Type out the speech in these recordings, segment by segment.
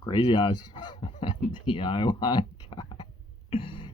Crazy Eyes DIY guy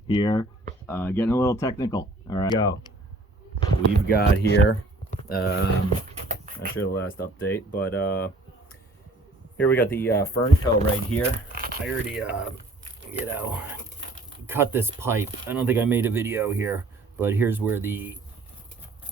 here, getting a little technical. All right, go. We've got here, not sure the last update, but here we got the Fernco right here. I already, cut this pipe. I don't think I made a video here, but here's where the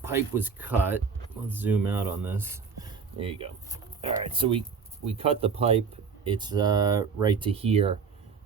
pipe was cut. Let's zoom out on this. There you go. All right, so we cut the pipe. It's right to here.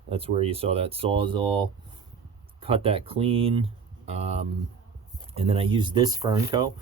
That's where you saw that sawzall. Cut that clean, and then I used this Fernco.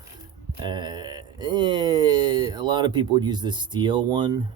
A lot of people would use the steel one.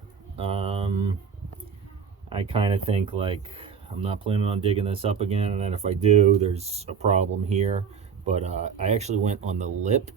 I kind of think like I'm not planning on digging this up again, and then if I do, there's a problem here. But I actually went on the lip.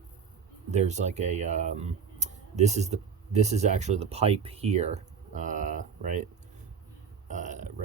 There's like a this is actually the pipe here, right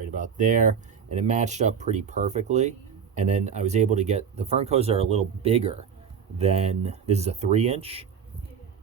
about there, and it matched up pretty perfectly. And then I was able to get the Ferncos are a little bigger than this is a 3-inch,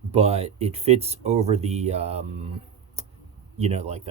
but it fits over the like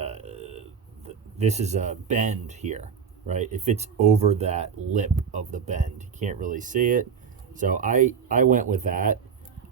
this is a bend here, right? It fits over that lip of the bend. You can't really see it, so I went with that.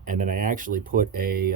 And then I actually put a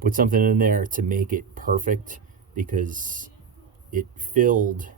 put something in there to make it perfect, because it filled.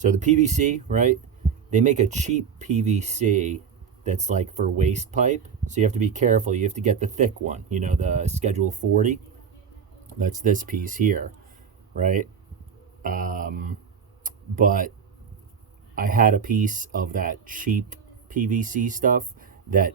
So the PVC, right? They make a cheap PVC that's like for waste pipe. So you have to be careful. You have to get the thick one, the Schedule 40. That's this piece here, right? But I had a piece of that cheap PVC stuff that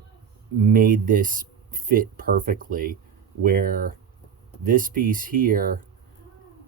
made this fit perfectly, where this piece here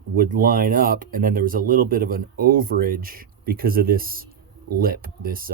would line up, and then there was a little bit of an overage because of this lip. This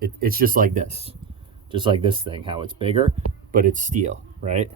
it's just like this thing, how it's bigger, but it's steel, right?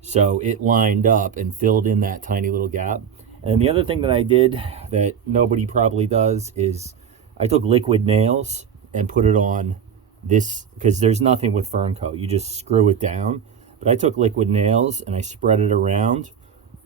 So it lined up and filled in that tiny little gap. And the other thing that I did that nobody probably does is I took liquid nails and put it on this, because there's nothing with Fernco, you just screw it down. But I took liquid nails and I spread it around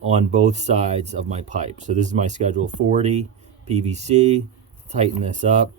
on both sides of my pipe. So this is my Schedule 40 PVC. Tighten this up.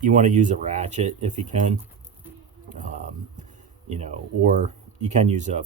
You want to use a ratchet if you can, or you can use a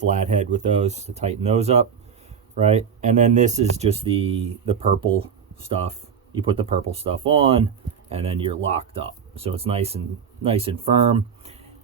flathead with those to tighten those up, right? And then this is just the purple stuff. You put the purple stuff on, and then you're locked up, so it's nice and firm.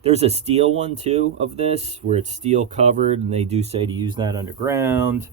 There's a steel one too of this, where it's steel covered, and they do say to use that underground.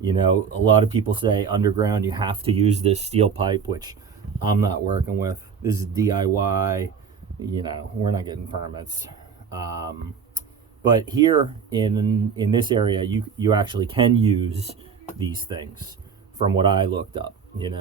A lot of people say underground you have to use this steel pipe, which I'm not working with. This is DIY. We're not getting permits. But here in this area, you actually can use these things. From what I looked up,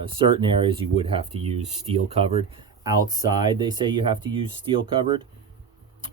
certain areas you would have to use steel covered. Outside, they say you have to use steel covered.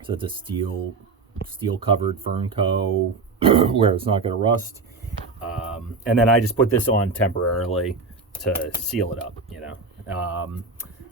So it's a steel covered Fernco where it's not going to rust. And then I just put this on temporarily to seal it up.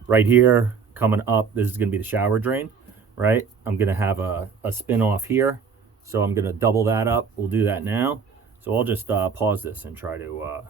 Right here coming up, this is going to be the shower drain, right? I'm going to have a spin off here, so I'm going to double that up. We'll do that now. So I'll just pause this and try to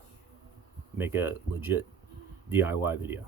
make a legit DIY video.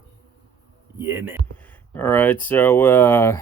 Yeah, man. All right, so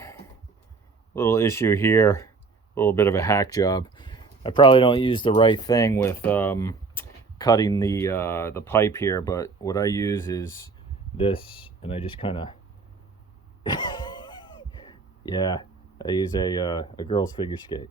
little issue here, a little bit of a hack job. I probably don't use the right thing with cutting the pipe here, but what I use is this, and I just kind of yeah, I use a girl's figure skate.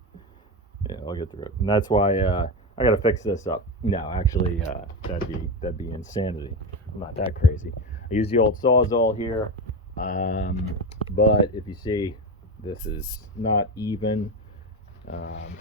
Yeah, I'll get through it, and that's why I gotta fix this up. No, actually, that'd be insanity. I'm not that crazy. I use the old sawzall here, but if you see, this is not even.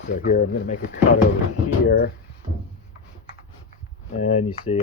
So here I'm going to make a cut over here, and you see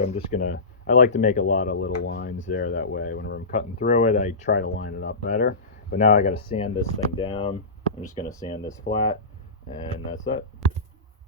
I like to make a lot of little lines there. That way whenever I'm cutting through it, I try to line it up better. But now I got to sand this thing down. I'm just going to sand this flat, and that's it.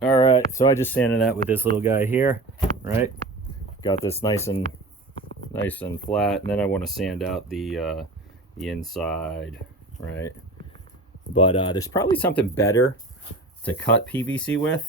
All right, so I just sanded that with this little guy here, right? Got this nice and flat, and then I want to sand out the inside, right? But there's probably something better to cut PVC with.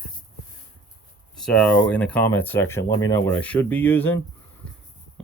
So in the comments section, let me know what I should be using.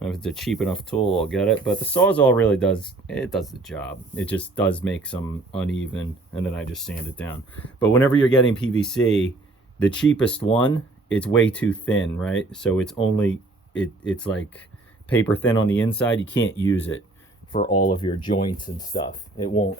If it's a cheap enough tool, I'll get it. But the Sawzall really does the job. It just does make some uneven, and then I just sand it down. But whenever you're getting PVC, the cheapest one, it's way too thin, right? So it's only, it's like paper thin on the inside. You can't use it for all of your joints and stuff. It won't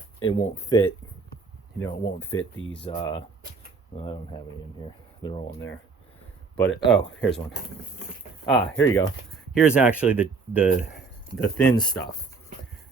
fit, you know, it won't fit these, I don't have any in here. They're all in there. But, oh, here's one. Ah, here you go. Here's actually the thin stuff.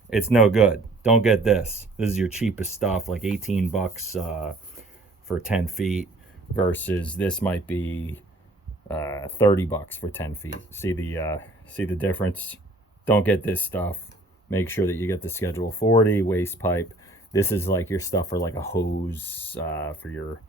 It's no good. Don't get this. This is your cheapest stuff, like 18 bucks for 10 feet versus this might be 30 bucks for 10 feet. See the difference? Don't get this stuff. Make sure that you get the Schedule 40 waste pipe. This is like your stuff for like a hose for your,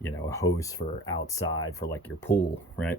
you know, a hose for outside for like your pool, right?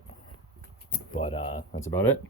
But that's about it.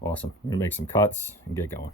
Awesome. I'm gonna make some cuts and get going.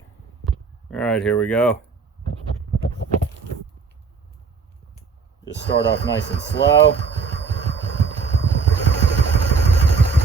All right, here we go. Just start off nice and slow.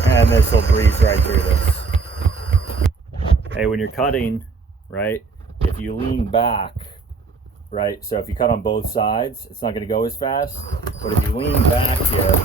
And this will breeze right through this. Hey, when you're cutting, right, if you lean back, right, so if you cut on both sides, it's not gonna go as fast. But if you lean back here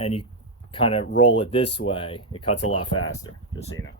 and you kind of roll it this way, it cuts a lot faster, just so you know.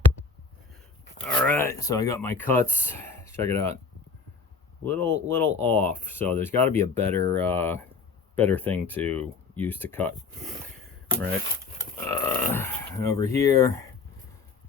All right, so I got my cuts. Check it out. Little off, so there's got to be a better thing to use to cut, right? And over here,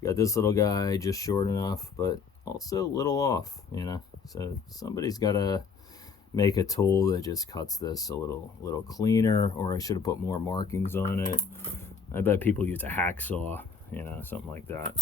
got this little guy just short enough, but also a little off, you know. So somebody's got to make a tool that just cuts this a little cleaner, or I should have put more markings on it. I bet people use a hacksaw, you know, something like that.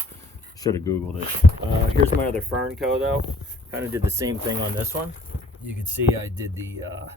Should have Googled it. Here's my other Fernco though. Kind of did the same thing on this one. You can see I did the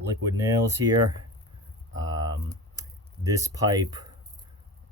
liquid nails here. This pipe,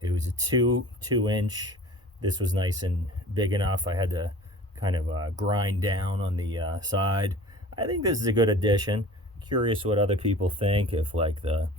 it was a two inch. This was nice and big enough. I had to kind of grind down on the side. I think this is a good addition. Curious what other people think, if like the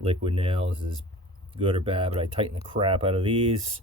liquid nails is good or bad, but I tighten the crap out of these.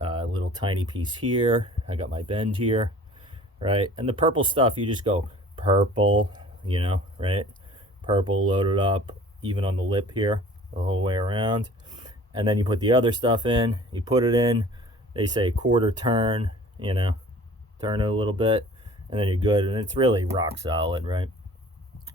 Little tiny piece here. I got my bend here, right? And the purple stuff, you just go purple, you know, right? Purple loaded up, even on the lip here, the whole way around. And then you put the other stuff in, you put it in, they say quarter turn, you know, turn it a little bit, and then you're good. And it's really rock solid, right?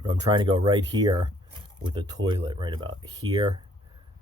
But I'm trying to go right here with the toilet, right about here.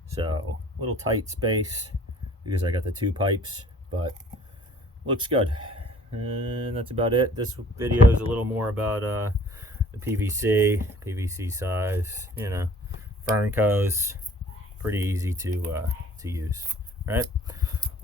So a little tight space because I got the two pipes, but looks good. And that's about it. This video is a little more about the PVC size, you know, Fernco's pretty easy to use, right?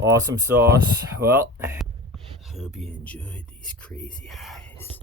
Awesome sauce. Well, hope you enjoyed these crazy eyes.